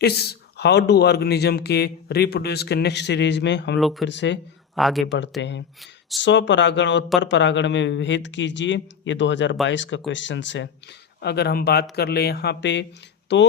इस how do organism के reproduce के नेक्स्ट सीरीज में हम लोग फिर से आगे बढ़ते हैं। स्वपरागण और परपरागण में विभेद कीजिए, ये 2022 का क्वेश्चन है। अगर हम बात कर ले यहाँ पे तो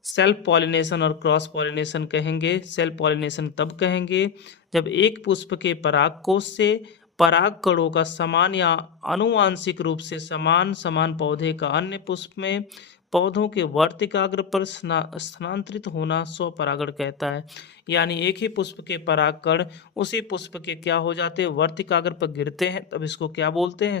सेल्फ पॉलिनेशन और क्रॉस पॉलिनेशन कहेंगे। सेल्फ पॉलिनेशन तब कहेंगे जब एक पुष्प के परागकोश से पराग कणों का समान या आनुवांशिक रूप से समान पौधे का अन्य पुष्प में पौधों के वर्तिकाग्र पर स्थानांतरित होना स्वपरागण कहता है। यानी एक ही पुष्प के परागकण उसी पुष्प के क्या हो जाते हैं, वर्तिकाग्र पर गिरते हैं, तब इसको क्या बोलते हैं,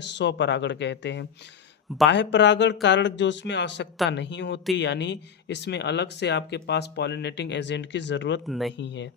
स्वपरागण कहते हैं। बाह्य परागण कारक जो इसमें आवश्यकता नहीं होती, यानी इसमें अलग से आपके पास पॉलिनेटिंग एजेंट की जरूरत नहीं है।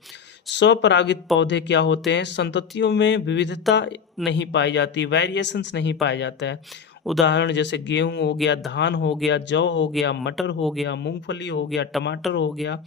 स्वपरागित पौधे क्या होते हैं, संततियों में विविधता नहीं पाई जाती, वेरिएशंस नहीं पाया जाता है। उदाहरण जैसे गेहूं हो गया, धान हो गया, जौ हो गया, मटर हो गया, मूंगफली हो गया, टमाटर हो गया,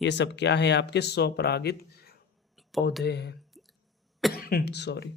ये सब क्या है, आपके स्वपरागित पौधे हैं। सॉरी।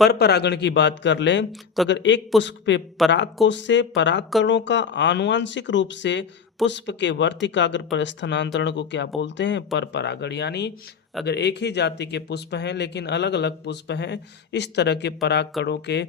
पर परागण की बात कर लें तो अगर एक पुष्प पे परागकोश से परागकणों का आनुवांशिक रूप से पुष्प के वर्तिकाग्र पर स्थानांतरण को क्या बोलते हैं, पर परागण। यानी अगर एक ही जाति के पुष्प हैं लेकिन अलग अलग पुष्प हैं, इस तरह के परागकणों के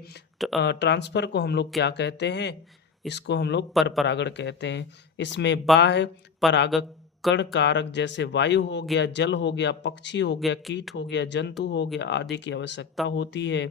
ट्रांसफर को हम लोग क्या कहते हैं, इसको हम लोग पर परागण कहते हैं। इसमें बाह्य परागक कण कारक जैसे वायु हो गया, जल हो गया, पक्षी हो गया, कीट हो गया, जंतु हो गया आदि की आवश्यकता होती है।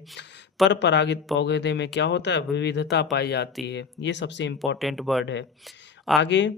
पर परागित पौधे में क्या होता है, विविधता पाई जाती है। ये सबसे इम्पोर्टेंट वर्ड है। आगे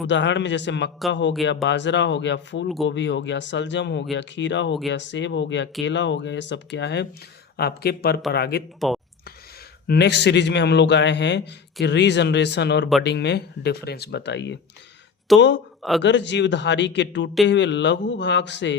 उदाहरण में जैसे मक्का हो गया, बाजरा हो गया, फूल गोभी हो गया, सलजम हो गया, खीरा हो गया, सेब हो गया, केला हो गया, ये सब क्या है, आपके पर परागित पौधे। नेक्स्ट सीरीज में हम लोग आए हैं कि रीजनरेशन और बडिंग में डिफरेंस बताइए। तो अगर जीवधारी के टूटे हुए लघु भाग से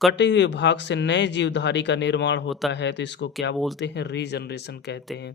कटे हुए भाग से नए जीवधारी का निर्माण होता है तो इसको क्या बोलते हैं, रीजनरेशन कहते हैं।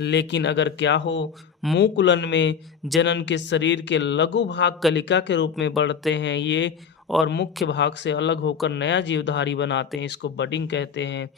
लेकिन अगर क्या हो, मूकुलन में जनन के शरीर के लघु भाग कलिका के रूप में बढ़ते हैं ये, और मुख्य भाग से अलग होकर नया जीवधारी बनाते हैं, इसको बडिंग कहते हैं।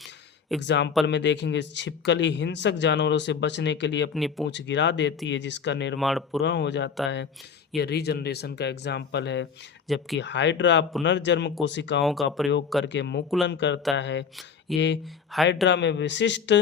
एग्जाम्पल में देखेंगे, छिपकली हिंसक जानवरों से बचने के लिए अपनी पूंछ गिरा देती है जिसका निर्माण पूर्ण हो जाता है, यह रीजनरेशन का एग्जाम्पल है। जबकि हाइड्रा पुनर्जन्म कोशिकाओं का प्रयोग करके मुकुलन करता है। ये हाइड्रा में विशिष्ट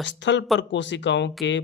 स्थल पर कोशिकाओं के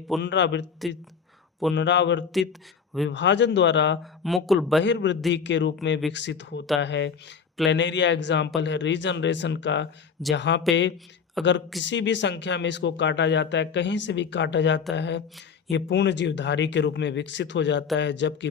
पुनरावर्तित विभाजन द्वारा मुकुल बहिर्वृद्धि के रूप में विकसित होता है। प्लेनेरिया एग्जाम्पल है रीजनरेशन का, जहाँ पे अगर किसी भी संख्या में इसको काटा जाता है, कहीं से भी काटा जाता है, ये पूर्ण जीवधारी के रूप में विकसित हो जाता है। जबकि